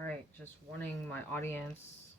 Alright, just warning my audience.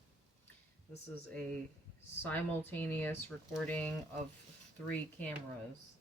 This is a simultaneous recording of 3 cameras.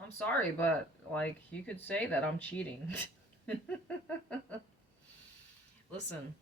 I'm sorry, but, like, you could say that I'm cheating. Listen,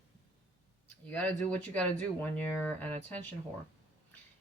you gotta do what you gotta do when you're an attention whore.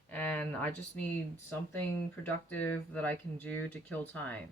And I just need something productive that I can do to kill time.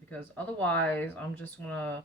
Because otherwise, I'm just gonna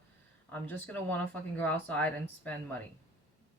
want to fucking go outside and spend money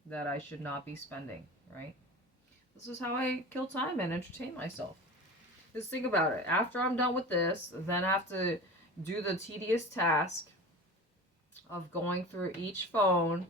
that I should not be spending, right? This is how I kill time and entertain myself. Just think about it. After I'm done with this, then I have to do the tedious task of going through each phone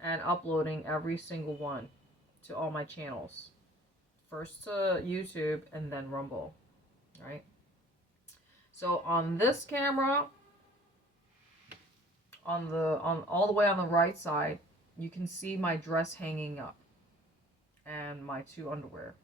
and uploading every single one to all my channels. First to YouTube and then Rumble, right? So on this camera, on all the way on the right side, you can see my dress hanging up and my 2 underwear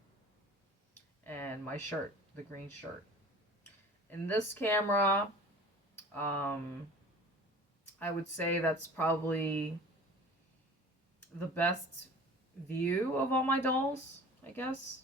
and my shirt, the green shirt. In this camera, I would say that's probably the best view of all my dolls, I guess.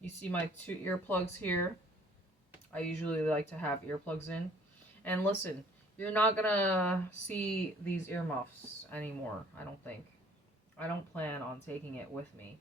You see my 2 earplugs here. I usually like to have earplugs in. And listen, you're not gonna see these earmuffs anymore, I don't think. I don't plan on taking it with me.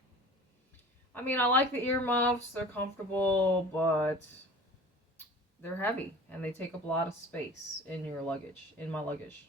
I mean, I like the earmuffs, they're comfortable, but they're heavy and they take up a lot of space in your luggage, in my luggage.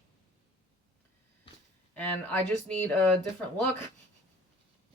And I just need a different look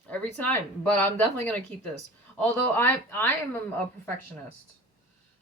every time, but I'm definitely gonna keep this. Although I am a perfectionist.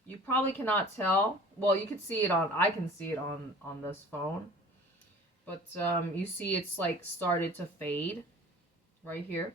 You probably cannot tell. Well, you can see it on, I can see it on this phone. But you see it's like started to fade right here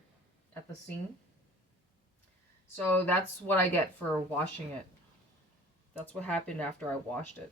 at the seam. So that's what I get for washing it. That's what happened after I washed it.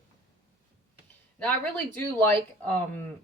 Now I really do like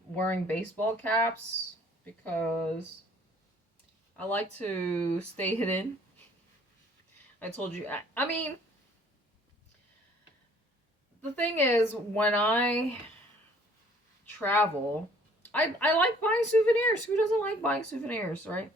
wearing baseball caps because I like to stay hidden. I told you, I mean, the thing is, when I travel, I like buying souvenirs. Who doesn't like buying souvenirs, right?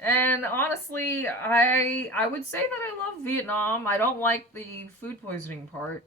And honestly, I would say that I love Vietnam. I don't like the food poisoning part.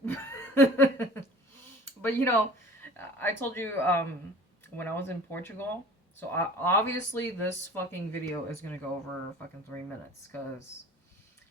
But you know, I told you when I was in Portugal. So obviously this fucking video is gonna go over fucking 3 minutes because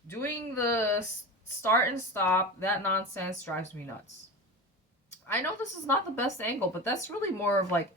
doing the start and stop, that nonsense drives me nuts. I know this is not the best angle, but that's really more of like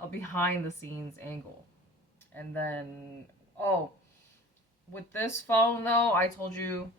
a behind the scenes angle. And then, oh, with this phone though, I told you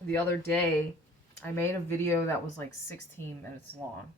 the other day, I made a video that was like 16 minutes long.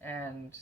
And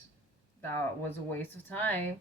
that was a waste of time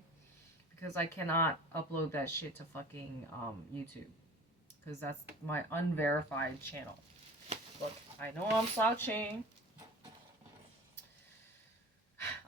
because I cannot upload that shit to fucking YouTube. Because that's my unverified channel. Look, I know I'm slouching.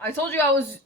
I told you I was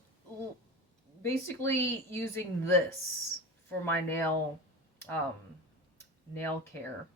basically using this for my nail care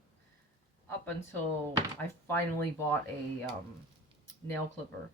up until I finally bought a nail clipper.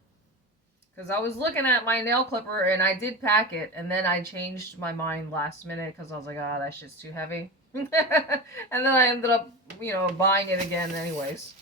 Because I was looking at my nail clipper and I did pack it, and then I changed my mind last minute because I was like, ah, that shit's too heavy. And then I ended up, you know, buying it again anyways.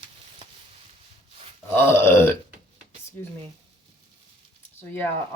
Excuse me. So yeah,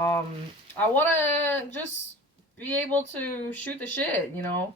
I want to just be able to shoot the shit, you know.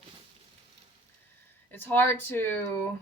It's hard to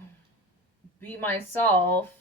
be myself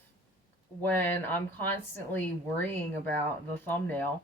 when I'm constantly worrying about the thumbnail,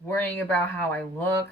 worrying about how I look,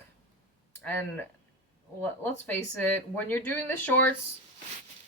and let's face it, when you're doing the shorts,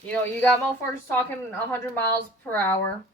you know, you got motherfuckers talking 100 miles per hour,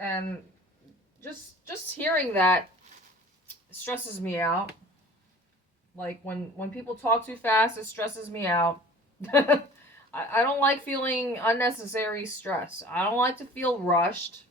and just hearing that stresses me out. Like, when people talk too fast, it stresses me out. I don't like feeling unnecessary stress. I don't like to feel rushed.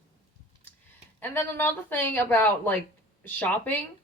And then another thing about, like, shopping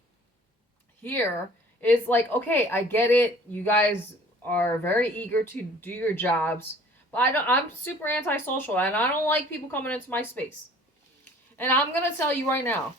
here is, like, okay, I get it. You guys are very eager to do your jobs. But I'm super antisocial, and I don't like people coming into my space. And I'm going to tell you right now,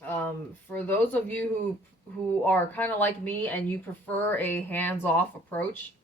For those of you who are kind of like me and you prefer a hands-off approach,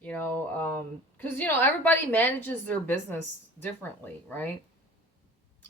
because everybody manages their business differently, right?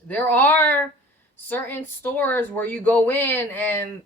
There are certain stores where you go in and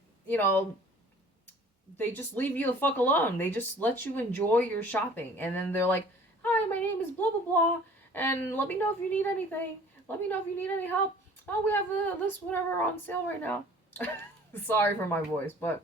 they just leave you the fuck alone. They just let you enjoy your shopping, and then they're like, "Hi, my name is blah blah blah, and let me know if you need anything. Let me know if you need any help. Oh, we have this whatever on sale right now." Sorry for my voice, but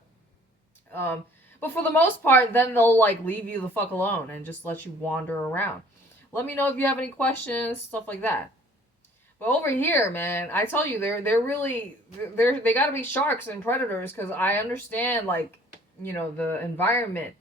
for the most part, then they'll like leave you the fuck alone and just let you wander around. Let me know if you have any questions, stuff like that. But over here, man, I tell you, they gotta be sharks and predators, because I understand like the environment.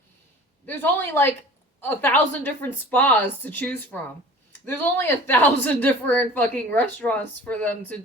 There's only like 1,000 different spas to choose from. There's only 1,000 different fucking restaurants for them to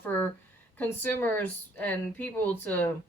for consumers and people to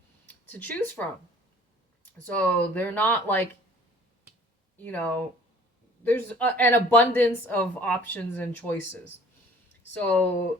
choose from. So they're not like there's an abundance of options and choices. So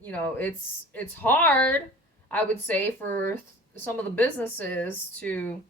it's hard, I would say, for some of the businesses to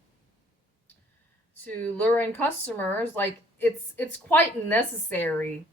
lure in customers. Like it's quite necessary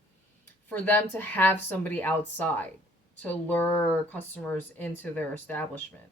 for them to have somebody outside to lure customers into their establishment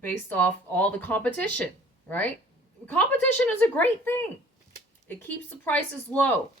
based off all the competition, right? Competition is a great thing. It keeps the prices low.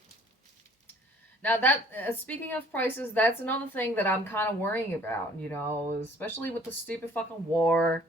Now that, speaking of prices, that's another thing that I'm kind of worrying about, especially with the stupid fucking war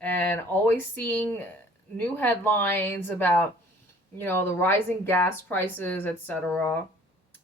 and always seeing new headlines about, the rising gas prices, etc.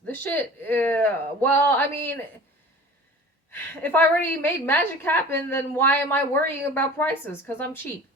This shit, well, I mean, if I already made magic happen, then why am I worrying about prices? Because I'm cheap.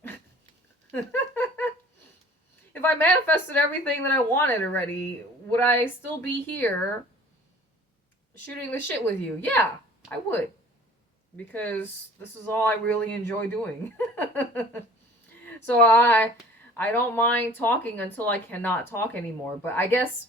If I manifested everything that I wanted already, would I still be here shooting the shit with you? Yeah, I would. Because this is all I really enjoy doing. So I don't mind talking until I cannot talk anymore. But I guess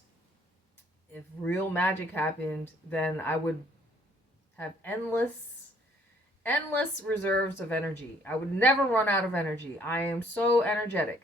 if real magic happened, then I would have endless reserves of energy. I would never run out of energy. I am so energetic.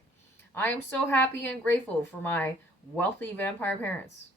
I am so happy and grateful for my wealthy vampire parents.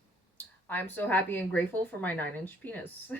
I am so happy and grateful for my 9-inch penis.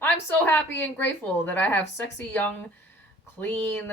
I'm so happy and grateful that I have sexy, young, clean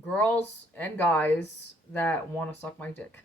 girls and guys that want to suck my dick.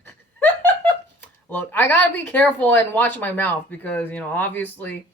Look, I gotta be careful and watch my mouth because, obviously,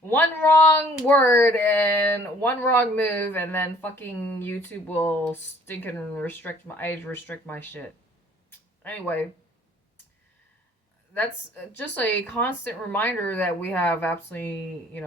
one wrong word and one wrong move, and then fucking YouTube will stinking restrict my shit. Anyway, that's just a constant reminder that we have absolutely,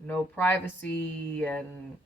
no privacy, and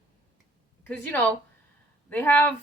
because, they have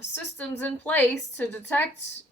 systems in place to detect,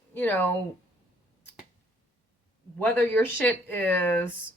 whether your shit is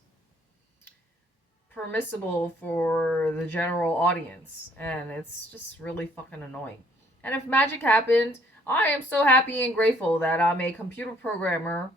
permissible for the general audience, and it's just really fucking annoying. And if magic happened, I am so happy and grateful that I'm a computer programmer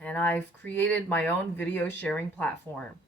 and I've created my own video sharing platform,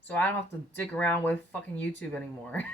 so I don't have to dick around with fucking YouTube anymore.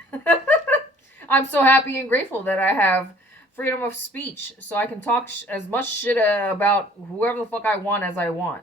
I'm so happy and grateful that I have freedom of speech, so I can talk as much shit about whoever the fuck I want as I want.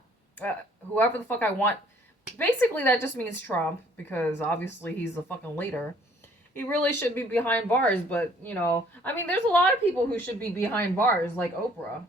Whoever the fuck I want. Basically, that just means Trump, because obviously he's the fucking leader. He really should be behind bars, but, I mean, there's a lot of people who should be behind bars, like Oprah.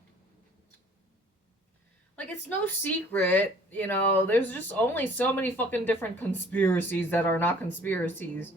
Like, it's no secret, there's just only so many fucking different conspiracies that are not conspiracies.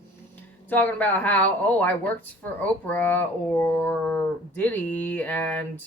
Talking about how, oh, I worked for Oprah or Diddy, and,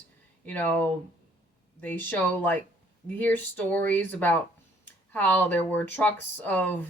they show, like, you hear stories about how there were trucks of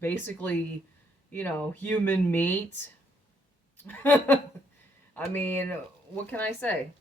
basically, human meat. I mean, what can I say?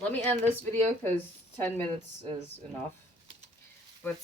Let me end this video because 10 minutes is enough. But,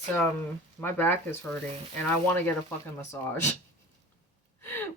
my back is hurting and I want to get a fucking massage.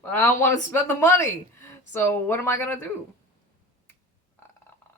But I don't want to spend the money. So what am I going to do?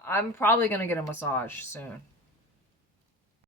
I'm probably going to get a massage soon.